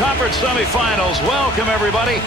conference semifinals. Welcome, everybody.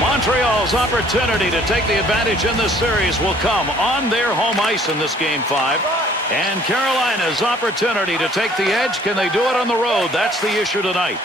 Montreal's opportunity to take the advantage in this series will come on their home ice in this Game 5. And Carolina's opportunity to take the edge, can they do it on the road? That's the issue tonight.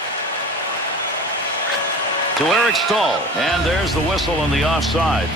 To Eric Stahl. And there's the whistle on the offside.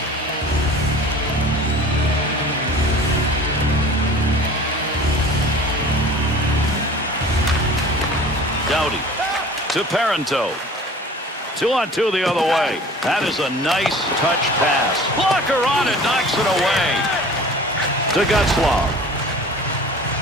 Doughty to Parenteau. 2-on-2 the other way. That is a nice touch pass. Blocker on it, knocks it away. To Getzlaf.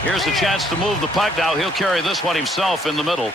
Here's a chance to move the puck now. He'll carry this one himself in the middle.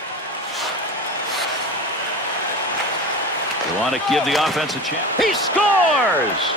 They want to give the offense a chance. He scores!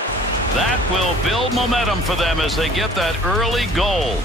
That will build momentum for them as they get that early goal.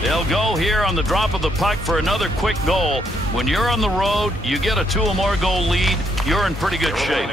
They'll go here on the drop of the puck for another quick goal. When you're on the road, you get a 2 or more goal lead, you're in pretty good shape.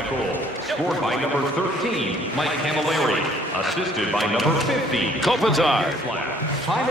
Scored by number 13, Mike Camilleri. Assisted by number 50, Kopitar.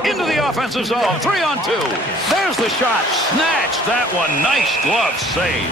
Into the offensive zone. 3-on-2. There's the shot. Snatched that one. Nice glove save.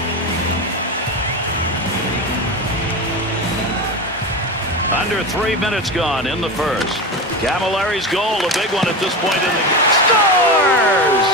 Under 3 minutes gone in the first. Camilleri's goal, a big one at this point in the game. Scores!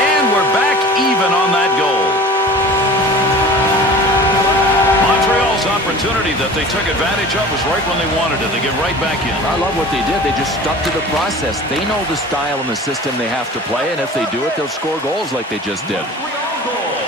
And we're back even on that goal. Montreal's opportunity that they took advantage of was right when they wanted it. They get right back in. I love what they did. They just stuck to the process. They know the style and the system they have to play, and if they do it, they'll score goals like they just did. Montreal goal.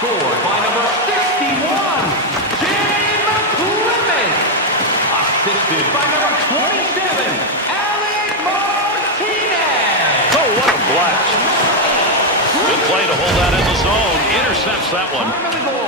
Scored by number 61, James Clement. Assisted by number 27, Alec Martinez. Oh, what a blast. Good play to hold that in the zone. Intercepts that one.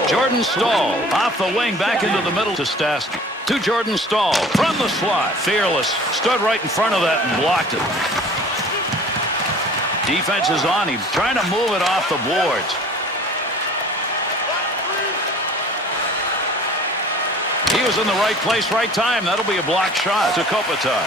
Jordan Stahl off the wing back into the middle to Stastny. To Jordan Stahl from the slot. Fearless. Stood right in front of that and blocked it. Defense is on him. Trying to move it off the boards. He was in the right place, right time. That'll be a blocked shot to Kopitar.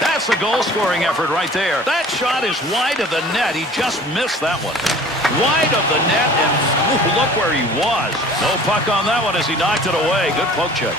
That's a goal-scoring effort right there. That shot is wide of the net. He just missed that one. Wide of the net, and look where he was. No puck on that one as he knocked it away. Good poke check.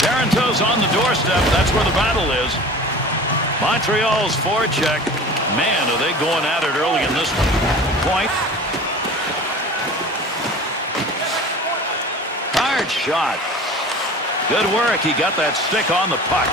Parenteau's on the doorstep. That's where the battle is. Montreal's forecheck. Man, are they going at it early in this one. Point. Hard shot. Good work. He got that stick on the puck.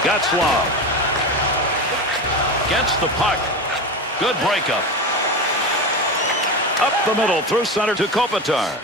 Getzlaf gets the puck. Good breakup. Up the middle through center to Kopitar.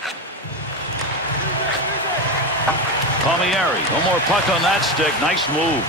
Palmieri. No more puck on that stick. Nice move.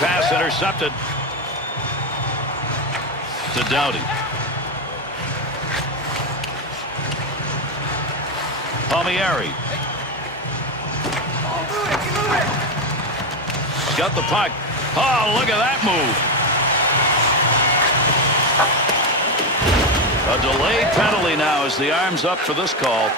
Pass intercepted to Doughty. Palmieri. Got the puck. Oh, look at that move. A delayed penalty now as the arm's up for this call.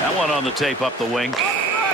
That one on the tape up the wing.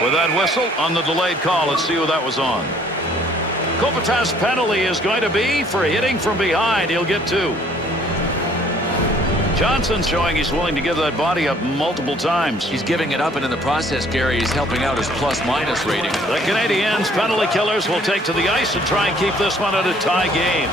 With that whistle on the delayed call, let's see who that was on. Kopitar's penalty is going to be for hitting from behind. He'll get 2. Johnson's showing he's willing to give that body up multiple times. He's giving it up, and in the process, Gary, he's helping out his plus-minus rating. The Canadiens penalty killers will take to the ice and try and keep this one at a tie game.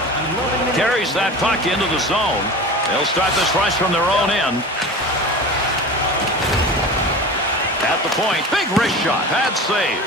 Carries that puck into the zone. They'll start this rush from their own end. At the point, big wrist shot, bad save.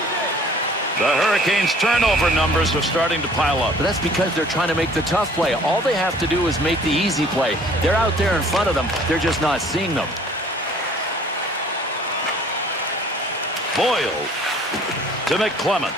The Hurricanes' turnover numbers are starting to pile up. But that's because they're trying to make the tough play. All they have to do is make the easy play. They're out there in front of them. They're just not seeing them. Boyle to McClement.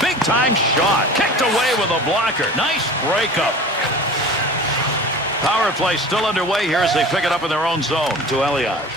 Big time shot. Kicked away with a blocker. Nice breakup. Power play still underway here as they pick it up in their own zone to Elias.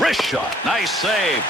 Wrist shot. Nice save.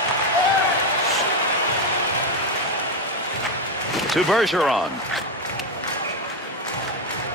To Bergeron.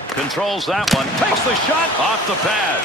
Controls that one. Takes the shot off the pad.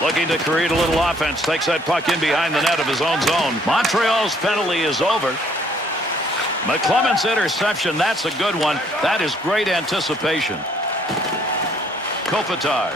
Looking to create a little offense. Takes that puck in behind the net of his own zone. Montreal's penalty is over. McClemens' interception, that's a good one. That is great anticipation. Kopitar.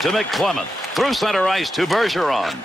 To McClemens. Through center ice to Bergeron.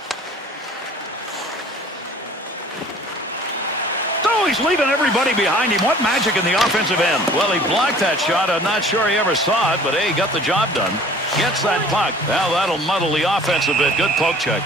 Oh, he's leaving everybody behind him. What magic in the offensive end. Well, he blocked that shot. I'm not sure he ever saw it, but hey, he got the job done. Gets that puck. Well, that'll muddle the offense a bit. Good poke check.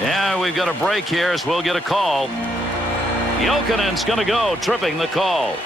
Yeah, we've got a break here as we'll get a call. Jokinen's going to go, tripping the call.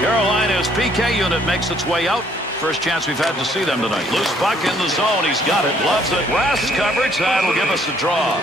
Carolina's PK unit makes its way out. First chance we've had to see them tonight. Loose puck in the zone. He's got it. Loves it. Last coverage. That'll give us a draw.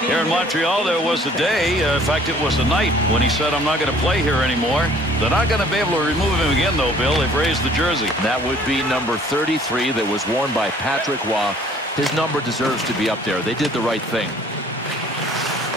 Here in Montreal, there was a day, in fact, it was a night, when he said, I'm not going to play here anymore. They're not going to be able to remove him again, though, Bill. They've raised the jersey. That would be number 33 that was worn by Patrick Waugh. His number deserves to be up there. They did the right thing.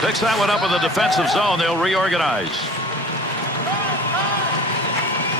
Picks that one up in the defensive zone. They'll reorganize.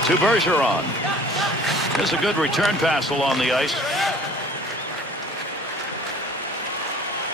To Bergeron. There's a good return pass along the ice.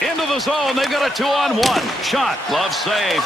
Into the zone. They've got a 2-on-1. Shot. Glove save.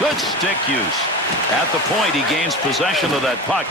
Good stick use. At the point, he gains possession of that puck.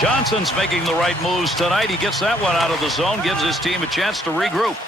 Johnson's making the right moves tonight. He gets that one out of the zone. Gives his team a chance to regroup.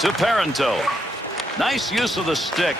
To Parento. Nice use of the stick.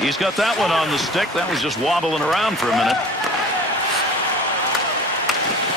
He's got that one on the stick. That was just wobbling around for a minute.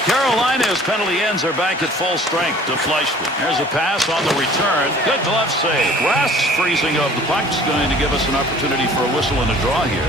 Carolina's penalty ends are back at full strength to Fleischmann. There's a pass on the return. Good glove save. Rast's freezing of the puck is going to give us an opportunity for a whistle and a draw here.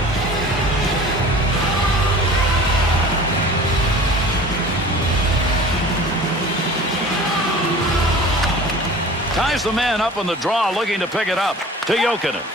Ties the man up on the draw, looking to pick it up. To Jokinen.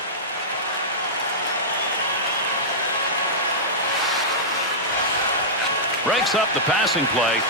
Breaks up the passing play.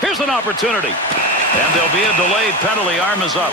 Here's an opportunity. And there'll be a delayed penalty. Arm is up.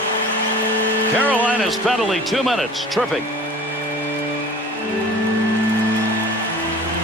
Carolina's penalty, 2 minutes. Tripping.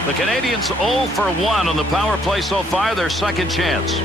The Canadiens 0 for 1 on the power play so far. Their second chance.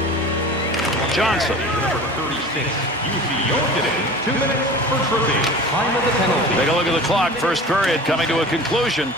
Johnson. Number 36, 2 minutes for tripping. Time of the penalty. Take a look at the clock. First period coming to a conclusion.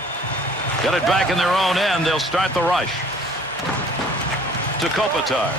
Got it back in their own end. They'll start the rush. To Kopitar.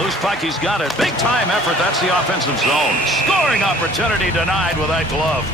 Loose puck. He's got it. Big time effort. That's the offensive zone. Scoring opportunity denied with that glove.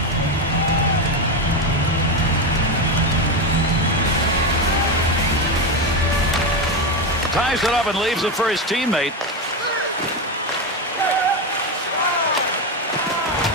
Ties it up and leaves it for his teammate.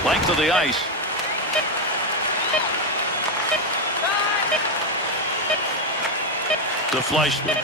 Length of the ice. To Fleischmann.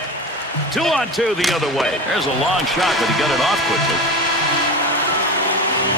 2-on-2 the other way. There's a long shot, but he got it off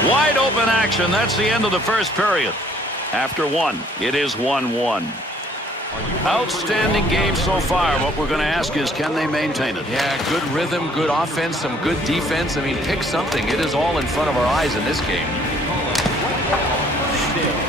quickly. Wide open action. That's the end of the first period. After one, it is 1-1. Outstanding game so far. What we're going to ask is, can they maintain it? Yeah, good rhythm, good offense, some good defense. I mean, pick something. It is all in front of our eyes in this game.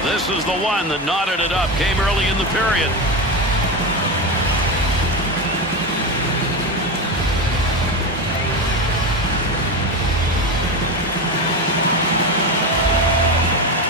This is the one that knotted it up. Came early in the period.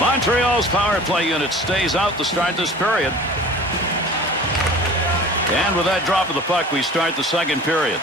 Montreal's power play unit stays out to start this period. And with that drop of the puck, we start the second period.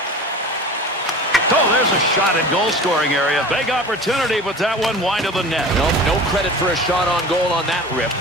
Oh, there's a shot in goal-scoring area. Big opportunity, but that one wide of the net. Nope, no credit for a shot on goal on that rip.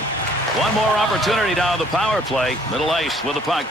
One more opportunity now, the power play. Middle ice with the puck.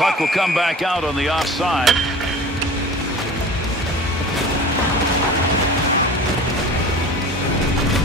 Puck will come back out on the offside.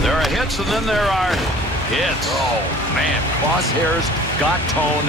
There are hits, and then there are hits. Oh, man. Crosshairs, got tone,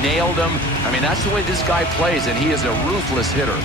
nailed him. I mean, that's the way this guy plays, and he is a ruthless hitter.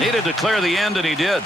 Needed to clear the end, and he did.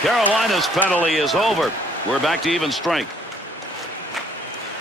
Carolina's penalty is over. We're back to even strength.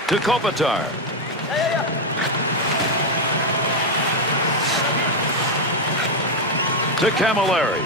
To Kopitar. to Camilleri.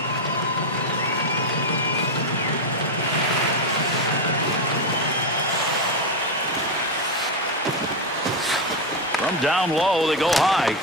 From down low, they go high.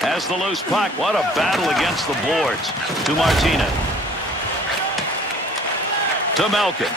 Has the loose puck. What a battle against the boards. To Martinez. To Malkin.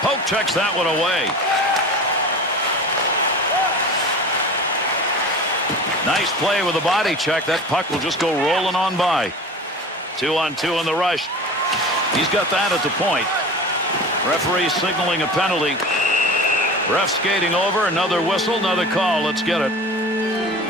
Pope checks that one away. Nice play with a body check. That puck will just go rolling on by. 2-on-2 in the rush. He's got that at the point. Referee signaling a penalty. Ref skating over. Another whistle, another call. Let's get it.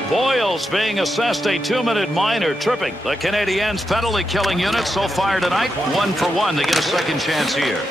Boyle's being assessed a 2-minute minor tripping. The Canadiens penalty killing unit so far tonight. 1 for 1. They get a second chance here.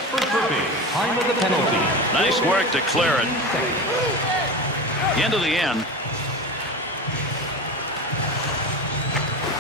Time of the penalty. Nice work to clear it. Into the end.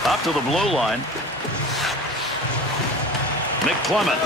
Up to the blue line. McClement.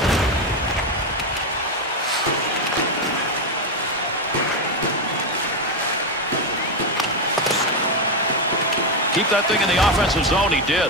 Keep that thing in the offensive zone. He did.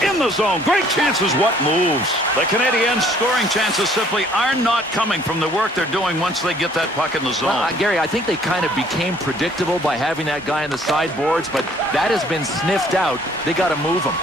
In the zone. Great chances. What moves? The Canadiens' scoring chances simply are not coming from the work they're doing once they get that puck in the zone. Well, Gary, I think they kind of became predictable by having that guy in the sideboards, but that has been sniffed out. They got to move him.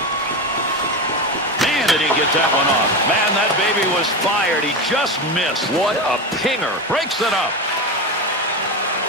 Man, did he get that one off. Man, that baby was fired. He just missed. What a pinger. Breaks it up.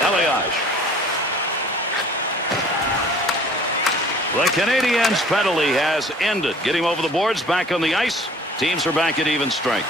Elias. The Canadiens' penalty has ended. Getting over the boards, back on the ice. Teams are back at even strength.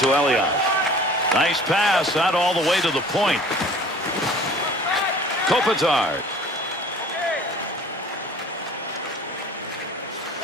To Elias. Nice pass out all the way to the point. Kopitar.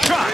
Shot.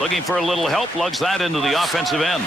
Looking for a little help. Lugs that into the offensive end.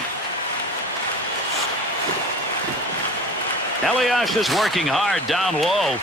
Elias is working hard down low.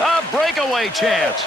A breakaway chance.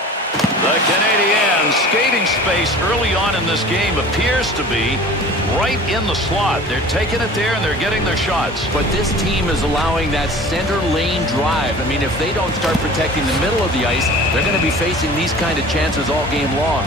The Canadiens' skating space early on in this game appears to be right in the slot. They're taking it there and they're getting their shots. But this team is allowing that center lane drive. I mean, if they don't start protecting the middle of the ice, they're going to be facing these kind of chances all game long.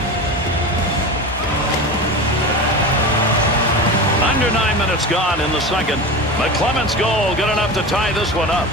Under 9 minutes gone in the second. McClement's goal good enough to tie this one up.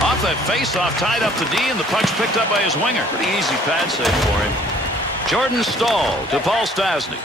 Off that face-off, tied up to D, and the puck's picked up by his winger. Pretty easy pad save for him. Jordan Stahl to Paul Stastny.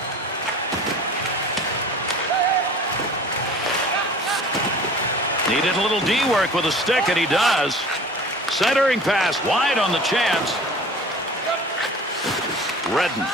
Needed a little D work with a stick, and he does. Centering pass wide on the chance. Redden.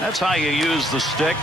That's how you use the stick.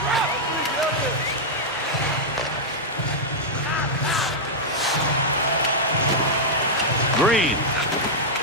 Green.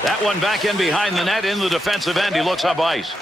That one back in behind the net in the defensive end. He looks up ice.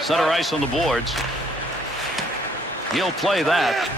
Center ice on the boards. He'll play that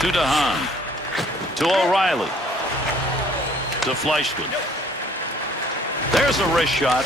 to DeHaan. To O'Reilly. To Fleischmann. There's a wrist shot.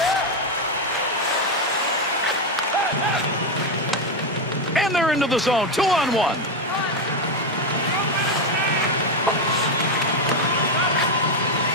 And they're into the zone. 2-on-1.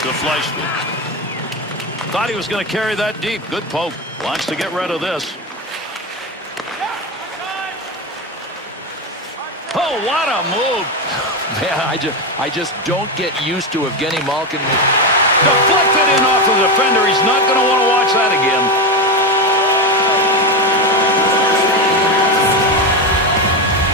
To Fleischmann. Thought he was going to carry that deep. Good poke. Wants to get rid of this. Oh, what a move. Man, I just don't get used to Evgeny Malkin. Deflected in off the defender. He's not going to want to watch that again.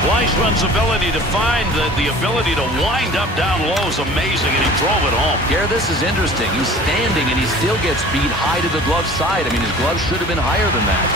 Fleischmann's ability to find the ability to wind up down low is amazing, and he drove it home. Here, this is interesting. He's standing, and he still gets beat high to the glove side. I mean, his glove should have been higher than that.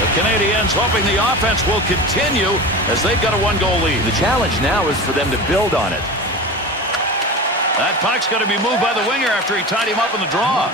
The Canadiens hoping the offense will continue as they've got a 1-goal lead. The challenge now is for them to build on it. That puck's going to be moved by the winger after he tied him up in the draw.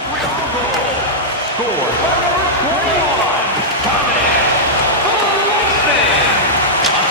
Scored by number 21, Thomas.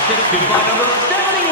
Assisted by number 71,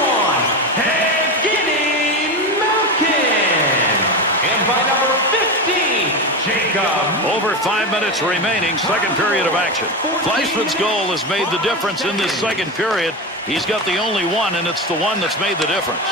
Evgeny Malkin. And by number 15, Jake Over 5 minutes remaining, second period of action. Fleischmann's goal has made the difference in this second period. He's got the only one, and it's the one that's made the difference.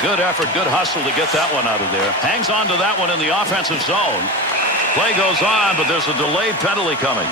Good effort, good hustle to get that one out of there. Hangs on to that one in the offensive zone. Play goes on, but there's a delayed penalty coming.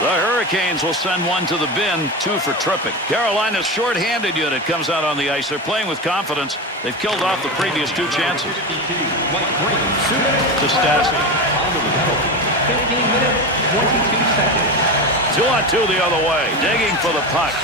The Hurricanes will send one to the bin, 2 for tripping. Carolina's short-handed unit comes out on the ice. They're playing with confidence. They've killed off the previous 2 chances. To Stastny. 15 minutes, 22 seconds. 2-on-2 the other way. Digging for the puck.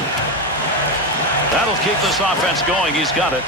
That'll keep this offense going. He's got it.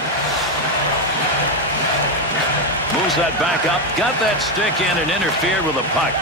Moves that back up. Got that stick in and interfered with the puck.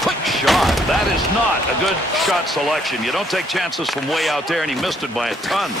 Quick shot. That is not a good shot selection. You don't take chances from way out there, and he missed it by a ton.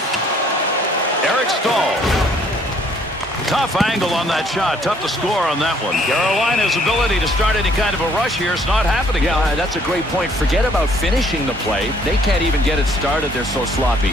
Eric Stahl. Tough angle on that shot. Tough to score on that one. Carolina's ability to start any kind of a rush here is not happening. Yeah, that's a great point. Forget about finishing the play. They can't even get it started. They're so sloppy.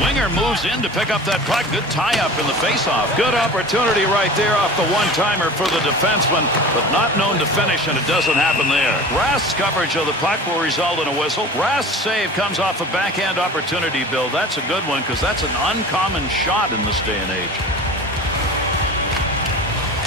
Winger moves in to pick up that puck. Good tie-up in the face-off. Good opportunity right there off the one-timer for the defenseman, but not known to finish, and it doesn't happen there. Rast's coverage of the puck will result in a whistle. Rast's save comes off a backhand opportunity, Bill. That's a good one because that's an uncommon shot in this day and age.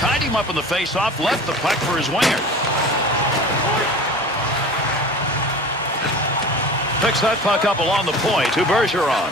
Tied him up in the face-off, left the puck for his winger. Picks that puck up along the point to Bergeron.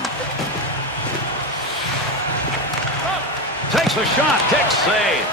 Takes a shot. Kick save.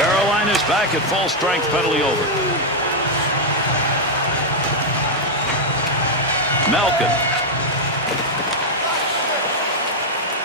Carolina's back at full strength. Penalty over. Malkin.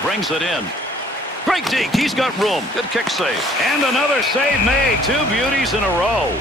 Brings it in. Great deke. He's got room. Good kick save. And another save made. 2 beauties in a row.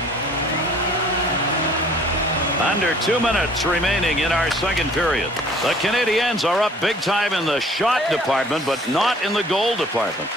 Under 2 minutes remaining in our second period. The Canadiens are up big time in the shot department, but not in the goal department.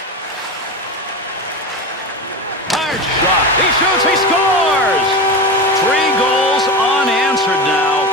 Hard shot. He shoots. He scores. 3 goals unanswered now.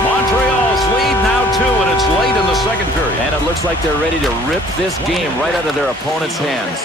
Montreal's lead now 2, and it's late in the second period. And it looks like they're ready to rip this game right out of their opponent's hands.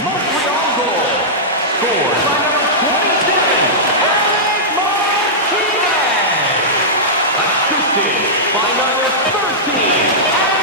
Montreal goal. Scored by number 27. By number 13,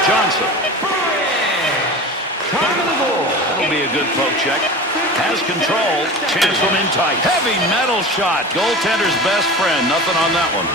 Johnson. Time of the goal. That'll be a good poke check. Has control. Chance from in tight. Heavy metal shot. Goaltender's best friend. Nothing on that one.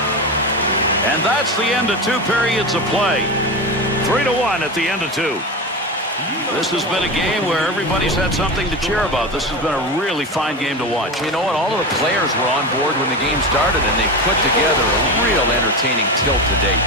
And that's the end of 2 periods of play. 3-1 at the end of 2. This has been a game where everybody's had something to cheer about. This has been a really fine game to watch. You know what? All of the players were on board when the game started, and they put together a real entertaining tilt to date.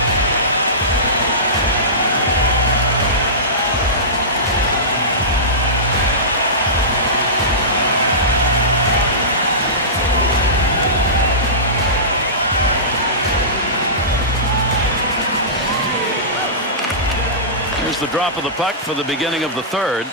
Here's the drop of the puck for the beginning of the third.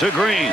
To Green.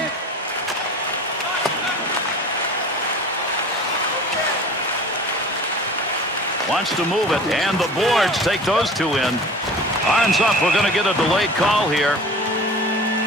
Wants to move it, and the boards take those 2 in. Arms up. We're going to get a delayed call here.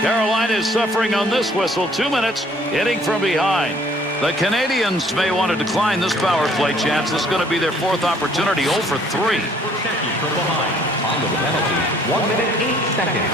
Carolina is suffering on this whistle. 2 minutes, hitting from behind. The Canadiens may want to decline this power play chance. This is going to be their 4th opportunity. 0 for 3. From behind. Time of the penalty. 1 minute, 8 seconds.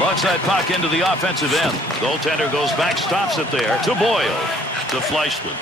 Locks that puck into the offensive end. Goaltender goes back, stops it there. To Boyle. To Fleischmann.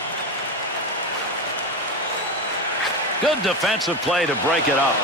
Good defensive play to break it up.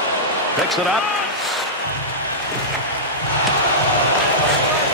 Picks it up.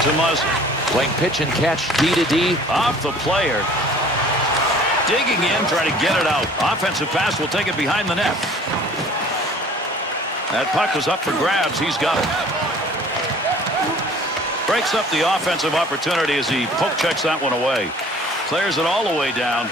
To Muzzin. Playing pitch and catch D to D. Off the player. Digging in, trying to get it out. Offensive pass will take it behind the net. That puck was up for grabs. He's got it. Breaks up the offensive opportunity as he poke checks that one away. Clears it all the way down.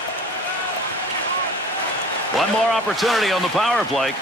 One more opportunity on the power play.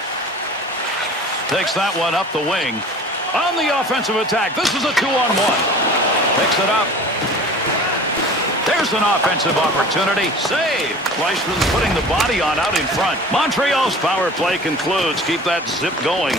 Takes that one up the wing. On the offensive attack. This is a 2-on-1. Picks it up. There Here's an offensive opportunity. Save. Fleischman's putting the body on out in front. Montreal's power play concludes. Keep that zip going.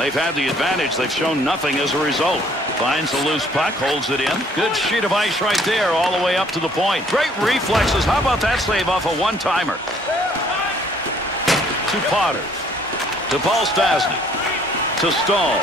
They've had the advantage. They've shown nothing as a result. Finds a loose puck, holds it in. Good sheet of ice right there all the way up to the point. Great reflexes. How about that save off a one-timer? To Potter. To Paul Stastny. To Stahl.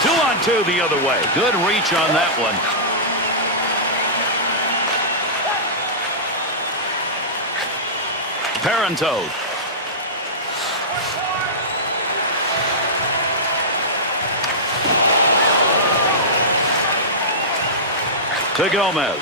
2-on-2 the other way. Good reach on that one. Parentode. To Gomez.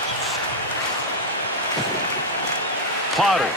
Potter.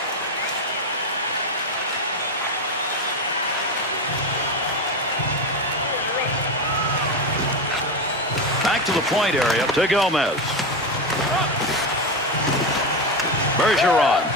Back to the point area to Gomez. Bergeron.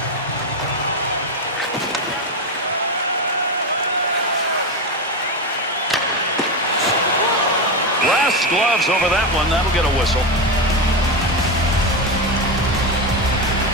Last gloves over that one. That'll get a whistle.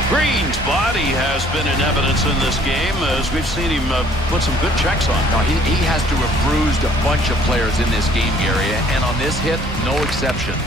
Green's body has been in evidence in this game as we've seen him put some good checks on. No, he has to have bruised a bunch of players in this game, Gary, and on this hit, no exception.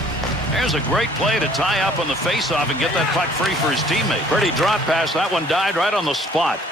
There's a great play to tie up on the faceoff and get that puck free for his teammate. Pretty drop pass. That one died right on the spot.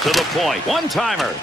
To the point. One-timer.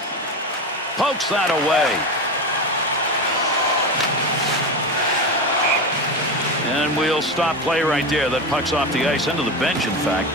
Pokes that away. And we'll stop play right there. That puck's off the ice into the bench, in fact.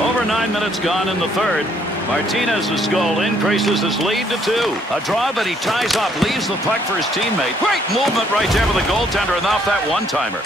Over 9 minutes gone in the third. Martinez's goal increases his lead to 2. A draw that he ties up, leaves the puck for his teammate. Great movement right there with the goaltender and off that one-timer.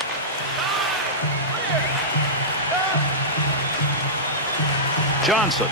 Johnson.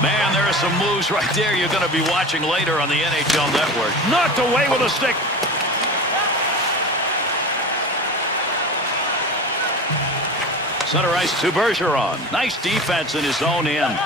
Man, there are some moves right there you're going to be watching later on the NHL Network. Knocked away with a stick. Center ice to Bergeron. Nice defense in his own end.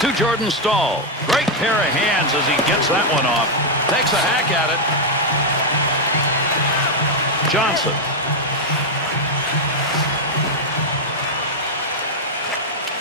To Jordan Stahl. Great pair of hands as he gets that one off. Takes a hack at it. Johnson.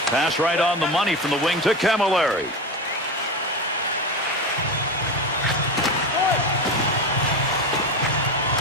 Pass right on the money from the wing to Camilleri.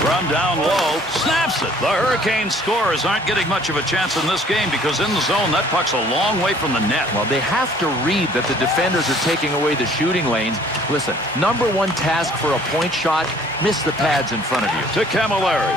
Run down low. Snaps it. The Hurricane scorers aren't getting much of a chance in this game because in the zone, that puck's a long way from the net. Well, they have to read that the defenders are taking away the shooting lanes. Listen, number one task for a point shot, miss the pads in front of you. To Camilleri.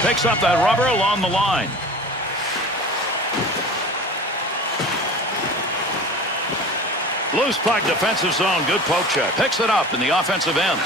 Picks up that rubber along the line. Loose puck, defensive zone. Good poke check. Picks it up in the offensive end.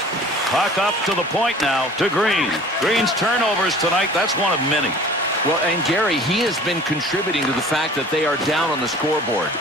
Puck up to the point now to Green. Green's turnovers tonight, that's one of many. Well, and Gary, he has been contributing to the fact that they are down on the scoreboard.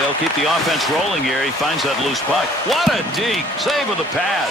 He'll keep the offense rolling here. He finds that loose puck. What a deke. Save with the pad.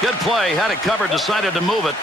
Good play. Had it covered. Decided to move it.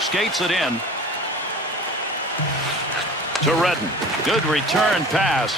Skates it in. To Redden. Good return pass.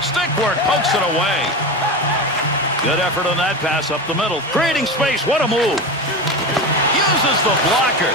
Stick work. Pokes it away. Good effort on that pass up the middle. Creating space. What a move. Uses the blocker.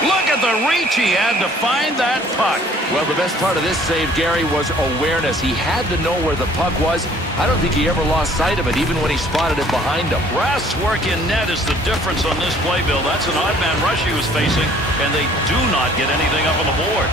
Look at the reach he had to find that puck. Well, the best part of this save, Gary, was awareness. He had to know where the puck was. I don't think he ever lost sight of it, even when he spotted it behind him. Rast's work in net is the difference on this play, Bill. That's an odd man rush he was facing, and they do not get anything up on the board.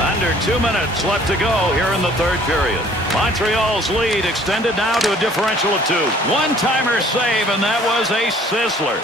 Under 2 minutes left to go here in the third period. Montreal's lead extended now to a differential of 2. One-timer save, and that was a sizzler.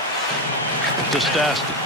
To Stastny.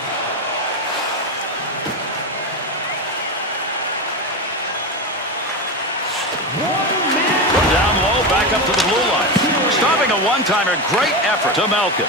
From down low, back up to the blue line. Stopping a one-timer, great effort to Malkin.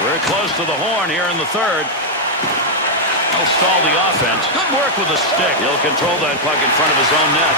We're close to the horn here in the third. He'll stall the offense. Good work with the stick. He'll control that puck in front of his own net.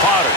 Potter.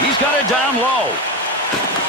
He's got it down low.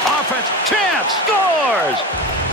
Offense, chance, scores!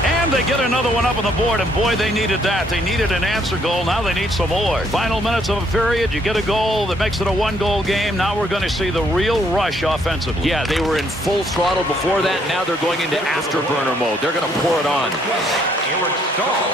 And they get another one up on the board, and boy, they needed that. They needed an answer goal. Now they need some more. Final minutes of a period, you get a goal that makes it a one-goal game. Now we're going to see the real rush offensively. Yeah, they were in full throttle before that. Now they're going into afterburner mode. They're going to pour it on.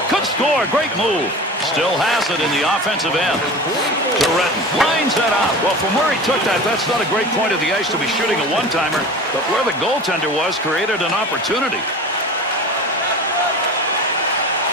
Could score. Great move. Still has it in the offensive end. To Redden. Lines that out. Well, from where he took that, that's not a great point of the ice to be shooting a one-timer. But where the goaltender was created an opportunity.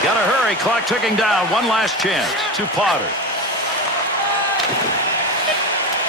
Got to hurry. Clock ticking down. One last chance to Potter.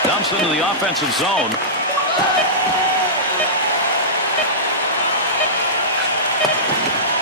Dumps into the offensive zone.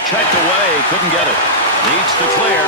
Checked away. Couldn't get it. Needs to clear.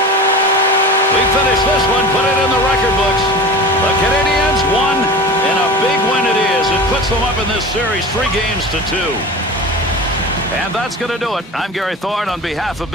We finish this one. Put it in the record books. The Canadiens won, and a big win it is. It puts them up in this series 3-2. And that's going to do it. I'm Gary Thorne on behalf of Bill.